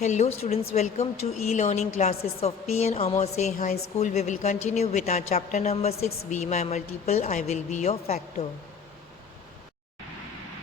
Hello students, welcome to e-learning classes of P.N. Amose High School. We will continue with our chapter number 6, Be My Multiple, I Will Be Your Factor.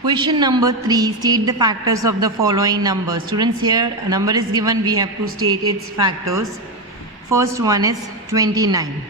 Question number 3, state the factors of the following numbers. Students, here a number is given, we have to state its factors. First one is 29.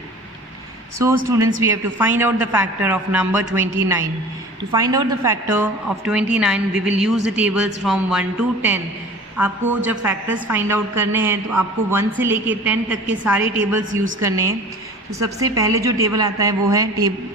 So students, we have to find out the factor of number 29. To find out the factor of 29, we will use the tables from 1 to 10. आपको जब factors find out करने हैं तो आपको 1 से लेके 10 तक के सारे टेबल्स यूज़ करने हैं. तो सबसे पहले जो टेबल आता है वो है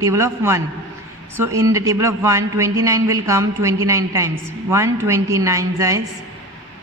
table of 1. So in the table of 1 29 will come 29 times. 129 is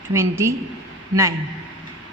29.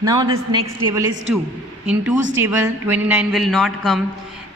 Now this next table is 2. In 2's table 29 will not come,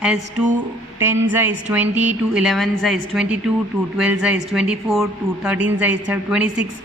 as 2 10s is 20, 2 11s is 22, 2 12s is 24, 2 13s is 26,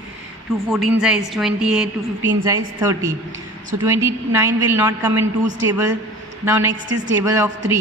2 14s is 28, 2 15s is 30. So 29 will not come in 2's table. Now next is table of 3.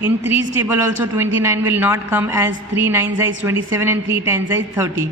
In 3's table also 29 will not come, as 3 9s is 27 and 3 10s is 30.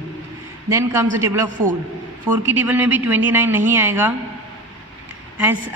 Then comes the table of 4. 4 की table में भी 29 नहीं आएगा, as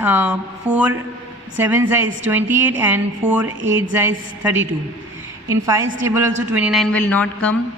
4 7s is 28 and 4 8s is 32. In 5's table also 29 will not come.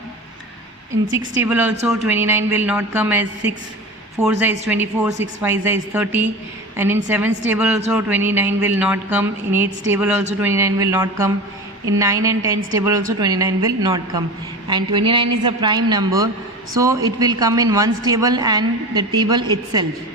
In 6 table also 29 will not come, as 6 4s is 24, 6 5s is 30. And in 7's table also 29 will not come. In 8's table also 29 will not come. In 9 and 10's table also 29 will not come. And 29 is a prime number, so it will come in 1's table and the table itself.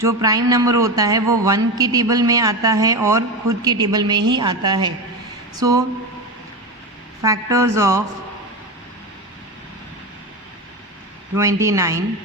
जो prime number होता है वो 1 के table में आता है और खुद के टेबल में ही आता है. सो factors of 29,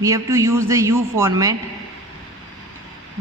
we have to use the U format,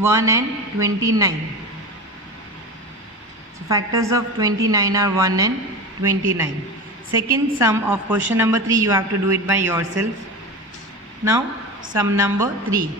1 and 29. So factors of 29 are 1 and 29. Second sum of question number 3, you have to do it by yourself. Now sum number 3,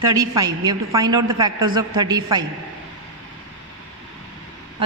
35. We have to find out the factors of 35.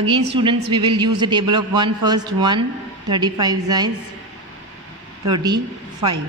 Again students, we will use the table of 1 first. 1 35 is 35.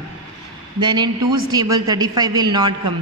Then in 2's table 35 will not come.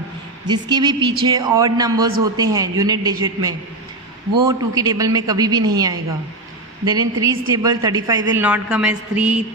जिसके भी पीछे odd numbers होते हैं unit digit में, वो 2 के table में कभी भी नहीं आएगा. Then in 3's table 35 will not come, as 3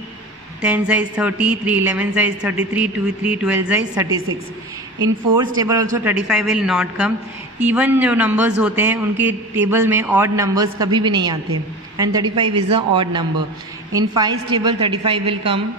10s is 30, 3 11s is 33, 2 3 12s is 36. In 4's table also 35 will not come. Even जो नंबर्स होते हैं उनके टेबल में ऑड नंबर्स कभी भी नहीं आते, and 35 is a odd number. In 5's table 35 will come.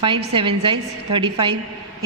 5 7s is 35.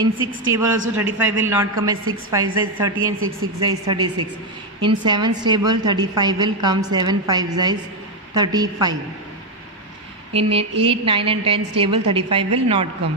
In 6 table also 35 will not come, as 6 5s is 30 and 6 6 is 36. In 7's table 35 will come. 7 5s is 35. In 8 9 and 10's table 35 will not come.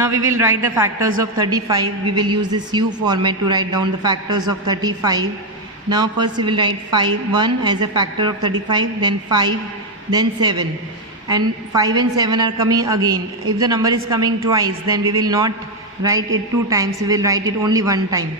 Now we will write the factors of 35. We will use this U format to write down the factors of 35. Now first we will write 1 as a factor of 35, then 5, then 7. And 5 and 7 are coming again. If the number is coming twice, then we will not write it 2 times, we will write it only 1 time.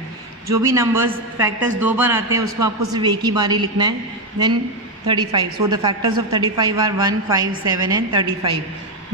जो भी numbers factors 2 बार आते हैं उसको आपको सिर्फ एक ही बार ही लिखना है. Then 35. So the factors of 35 are 1, 5, 7 and 35.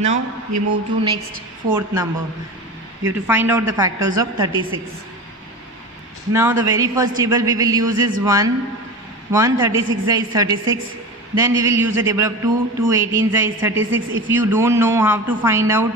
Now we move to next 4th number. We have to find out the factors of 36. Now the very first table we will use is 1. 1 36 is 36. Then we will use the table of 2. 2 18 is 36. If you don't know how to find out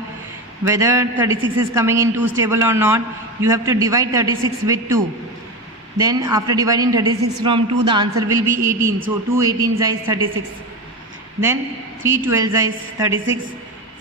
whether 36 is coming in 2's table or not, you have to divide 36 with 2. Then after dividing 36 from 2, the answer will be 18. So 2 18 is 36. Then 3 12 is 36.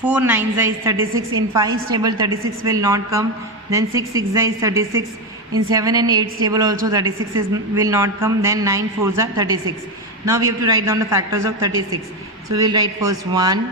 4 9 is 36. In 5's table 36 will not come. Then 6 6 is 36. In 7 and 8's table also 36 will not come. Then 9 4s are 36. Now we have to write down the factors of 36. So we will write first 1,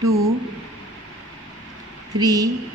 2, 3,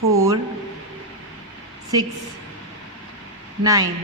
4, 6, 9.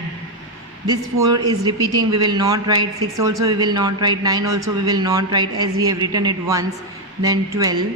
This 4 is repeating, we will not write. 6 also we will not write. 9 also we will not write, as we have written it once. Then 12,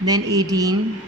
then 18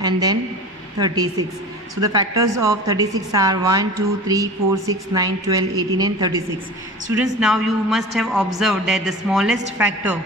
and then 36. So the factors of 36 are 1, 2, 3, 4, 6, 9, 12, 18 and 36. Students, now you must have observed that the smallest factor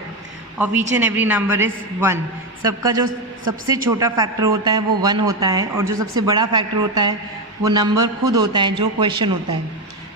of each and every number is 1. सबका जो सबसे छोटा factor होता है वो 1 होता है और जो सबसे बड़ा फैक्टर होता है वो नंबर खुद होता है जो क्वेश्चन होता है.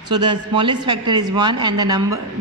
So the smallest factor is 1 and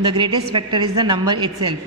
the greatest factor is the number itself.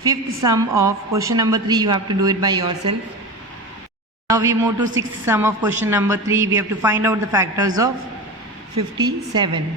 Fifth sum of question number 3, you have to do it by yourself. Now we move to sixth sum of question number 3. We have to find out the factors of 57.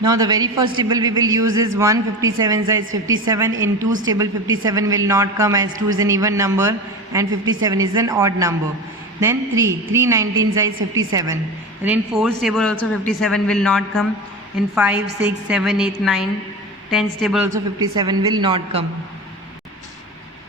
Now the very first table we will use is 1. 57 is 57. In 2's table 57 will not come as 2 is an even number and 57 is an odd number. Then 3. 3 19 is 57. And in 4's table also 57 will not come. In 5, 6, 7, 8, 9, 10's table also 57 will not come.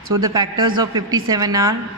So the factors of 57 are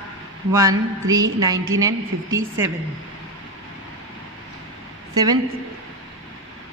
1, 3, 19 and 57. Seventh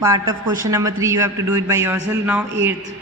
part of question number 3 you have to do it by yourself. Now 8th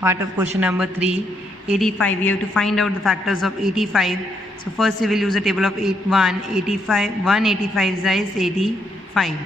part of question number 3, 85. You have to find out the factors of 85. So first we will use a table of 185 is 85.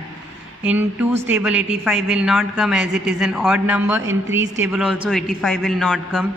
In 2's table 85 will not come as it is an odd number. In 3's table also 85 will not come.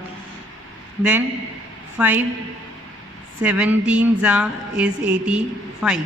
Then 5 17s is 85.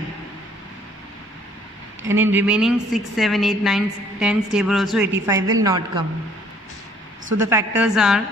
And in remaining 6, 7, 8, 9, 10's table also 85 will not come. So the factors are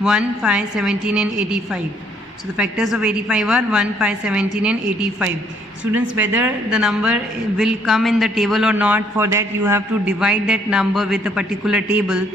1, 5, 17 and 85. So the factors of 85 are 1, 5, 17 and 85. Students, whether the number will come in the table or not, for that you have to divide that number with a particular table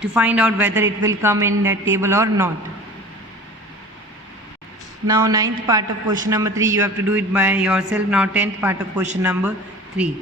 to find out whether it will come in that table or not. Now 9th part of question number 3 you have to do it by yourself. Now 10th part of question number 3.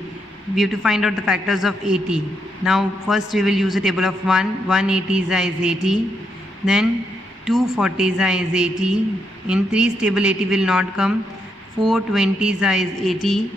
We have to find out the factors of 80. Now first we will use a table of 1. 180 is 80. Then 240 is 80. In 3's table 80 will not come. 420 is 80.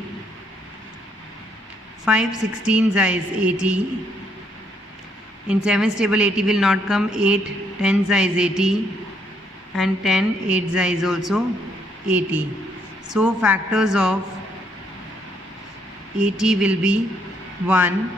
516 is 80. In 7's table 80 will not come. 8 10 is 80. And 10 8 is also 80. So factors of 80 will be 1,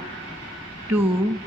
2,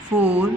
4,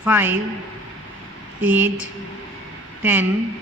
5, 8, 10.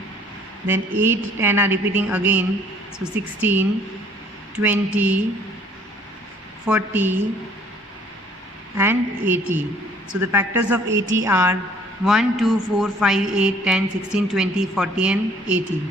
Then 8, 10 are repeating again. So 16, 20, 40 and 80. So the factors of 80 are 1, 2, 4, 5, 8, 10, 16, 20, 40 and 80.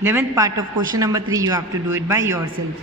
11th part of question number 3 you have to do it by yourself.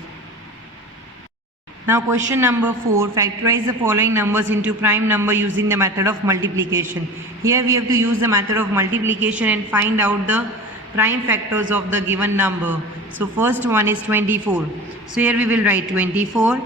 Now question number 4, factorize the following numbers into prime number using the method of multiplication. Here we have to use the method of multiplication and find out the prime factors of the given number. So first one is 24. So here we will write 24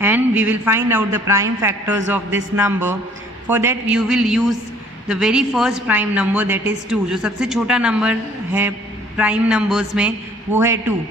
and we will find out the prime factors of this number. For that you will use the very first prime number, that is 2. जो सबसे छोटा number है prime numbers में वो है 2.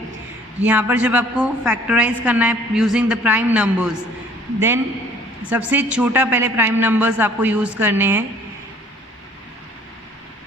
यहाँ पर जब आपको फैक्टराइज करना है using the prime numbers, then सबसे छोटा पहले प्राइम नंबर्स आपको यूज़ करने हैं.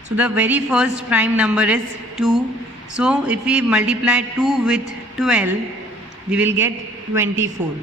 So the very first prime number is 2. So if we multiply 2 with 12 we will get 24.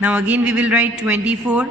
Now again we will write 24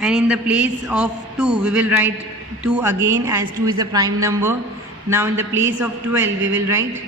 and in the place of 2 we will write 2 again as 2 is a prime number. Now in the place of 12 we will write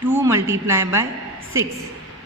2 multiplied by 6.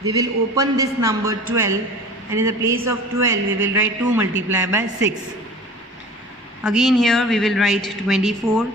We will open this number 12 and in the place of 12 we will write 2 multiplied by 6. Again here we will write 24.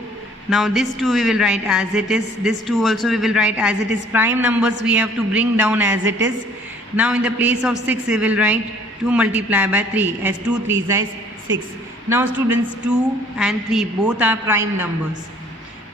Now this 2 we will write as it is. This 2 also we will write as it is. Prime numbers we have to bring down as it is. Now in the place of 6 we will write 2 multiplied by 3 as 2 3s is 6. Now students, 2 and 3 both are prime numbers.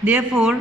Therefore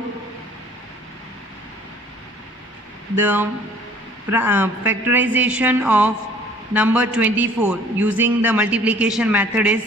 the factorization of number 24 using the multiplication method is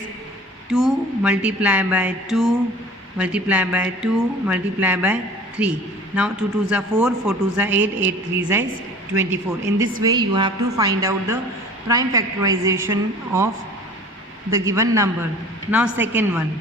2 multiplied by 2 multiplied by 2 multiplied by 3. Now 2 2s are 4, 4 2s are 8, 8 3s is 24. In this way you have to find out the prime factorization of the given number. Now second one,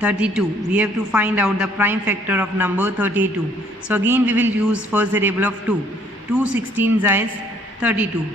32. We have to find out the prime factor of number 32. So again we will use first the table of 2. 2 16s is 32.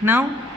Now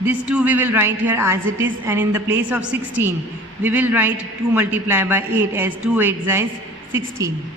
this 2 we will write here as it is and in the place of 16 we will write 2 multiplied by 8 as 2 8 is 16.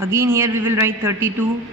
Again here we will write 32,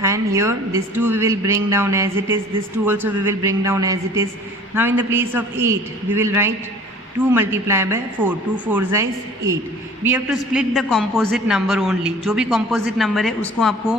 and here this 2 we will bring down as it is, this 2 also we will bring down as it is. Now in the place of 8 we will write 2 multiplied by 4, 2 4 is 8. We have to split the composite number only. जो भी composite number है उसको आपको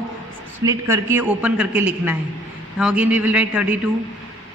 split करके open करके लिखना है. Now again we will write 32.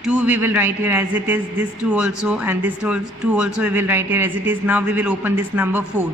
2 we will write here as it is, this 2 also, and this 2 also we will write here as it is. Now we will open this number 4.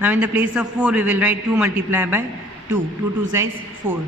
Now in the place of 4 we will write 2 multiplied by 2, 2 2 is 4.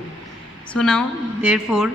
So now therefore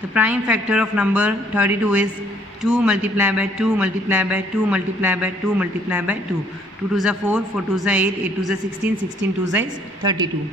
the prime factor of number 32 is 2 multiplied by 2 multiplied by 2 multiplied by 2 multiplied by 2. 2 2 are 4, 4 2 are 8, 8 2 are 16, 16 2 is 32.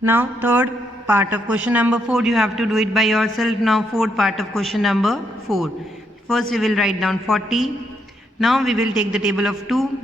Now third part of question number 4, you have to do it by yourself. Now fourth part of question number 4. First we will write down 40. Now we will take the table of 2.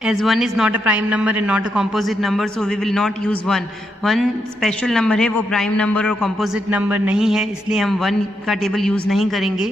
As 1 is not a prime number and not a composite number, so we will not use 1. 1 special number है, वो prime number और composite number नहीं है, इसलिए हम 1 का table use नहीं करेंगे.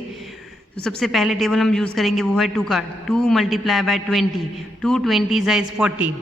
तो सबसे पहले टेबल हम यूज़ करेंगे वो है 2 का. 2 multiplied by 20, 2 20 is 40.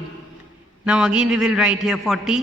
Now again we will write here 40.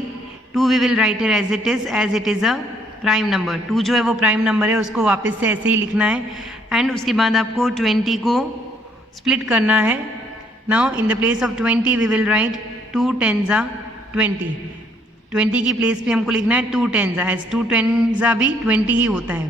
2 we will write here as it is a prime number. 2 जो है वो prime number है, उसको वापस से ऐसे ही लिखना है, and उसके बाद आपको 20 को split करना है. Now in the place of 20 we will write 2 10s are 20. 20 की प्लेस पे हमको लिखना है 2 10s are, as 2 10s are भी 20 ही होता है.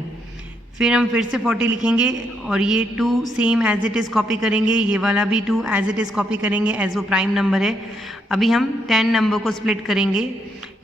फिर हम फिर से 40 लिखेंगे और ये 2 same as it is copy करेंगे, ये वाला भी 2 एज इट इज़ कॉपी करेंगे एज वो प्राइम नंबर है. अभी हम 10 नंबर को स्प्लिट करेंगे.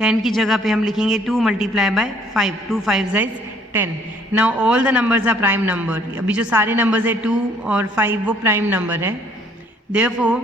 10 की जगह पे हम लिखेंगे 2 multiplied by 5, 2 5 is 10. Now all the numbers are prime number. अभी जो सारे नंबर्स है 2 और 5 वो प्राइम नंबर है. Therefore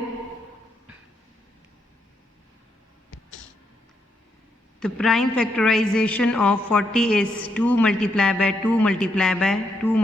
the prime factorization of 40 is 2 multiplied by 2 multiplied by 2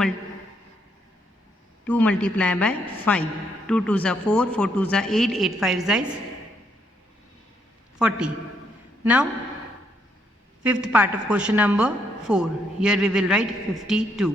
multiplied by 5. 2 2s are 4, 4 2s are 8, 8 5s is 40. Now fifth part of question number 4. Here we will write 52.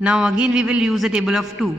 Now again we will use a table of 2.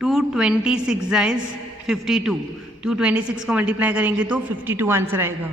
2 26 is 52. 2 26 को multiply करेंगे तो 52 answer आएगा.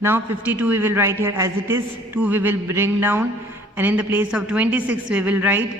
Now 52 we will write here as it is. 2 we will bring down, and in the place of 26 we will write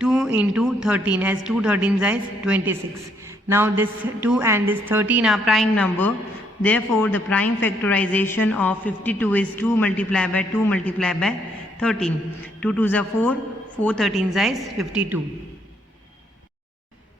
2 into 13, as 2 13s is 26. Now this 2 and this 13 are prime number. Therefore the prime factorization of 52 is 2 multiplied by 2 multiplied by 13. 2 2s are 4, 4 13s is 52.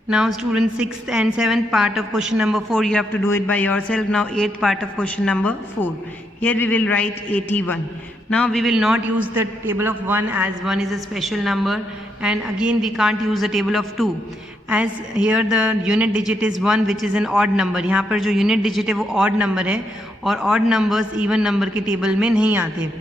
Now students, 6th and 7th part of question number 4 you have to do it by yourself. Now 8th part of question number 4. Here we will write 81. Now we will not use the table of 1, as 1 is a special number, and again we can't use the table of 2, as here the unit digit is 1 which is an odd number. यहाँ पर जो unit digit है वो odd number है, और odd numbers even number के table में नहीं आते.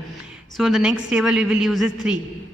So the next table we will use is 3.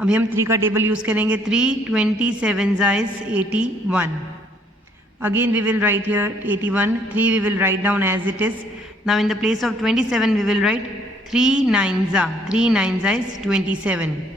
अभी हम 3 का टेबल यूज़ करेंगे. 3 27 is 81. Again we will write here 81. 3 we will write down as it is. Now in the place of 27 we will write 3 9s are, 3 9s is 27.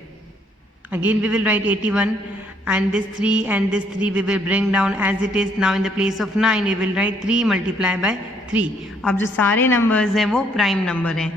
Again we will write 81, and this 3 and this 3 we will bring down as it is. Now in the place of 9 we will write 3 multiplied by 3. अब जो सारे numbers हैं वो prime number हैं.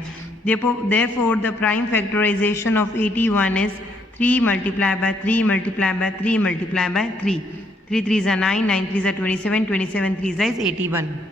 Therefore the prime factorization of 81 is 3 multiplied by 3 multiplied by 3 multiplied by 3. 3 3s are 9, 9 3s are 27, 27 3s is 81.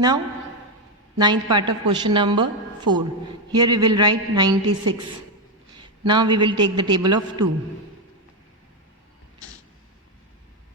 Now 9th part of question number 4. Here we will write 96. Now we will take the table of 2.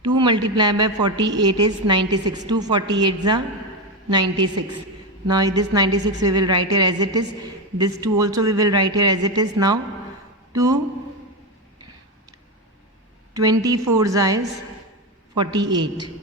2 multiplied by 48 is 96. 2 48s are 96. Now this 96 we will write here as it is. This 2 also we will write here as it is. Now 2 24s is 48.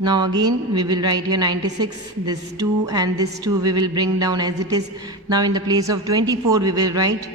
Now again we will write here 96. This 2 and this 2 we will bring down as it is. Now in the place of 24 we will write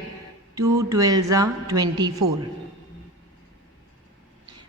2 12s are 24.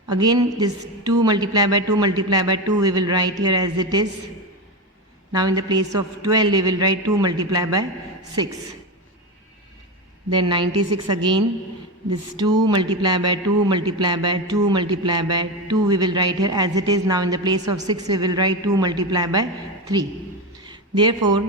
Again this 2 multiplied by 2 multiplied by 2 we will write here as it is. Now in the place of 12 we will write 2 multiplied by 6. Then 96 again. This 2 multiplied by 2 multiplied by 2 multiplied by 2 we will write here as it is. Now in the place of 6 we will write 2 multiplied by 3. Therefore,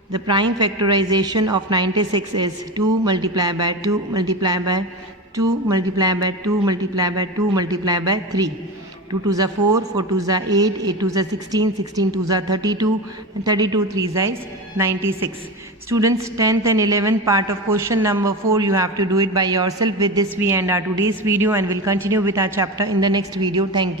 the prime factorization of 96 is 2 multiplied by 2 multiplied by 2 multiplied by 2 multiplied by 2 multiplied by 3. 2 2s are 4, 4 2s are 8, 8 2s are 16, 16 2s are 32, and 32 3s is 96. Students, 10th and 11th part of question number 4, you have to do it by yourself. With this we end our today's video and will continue with our chapter in the next video. Thank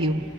you.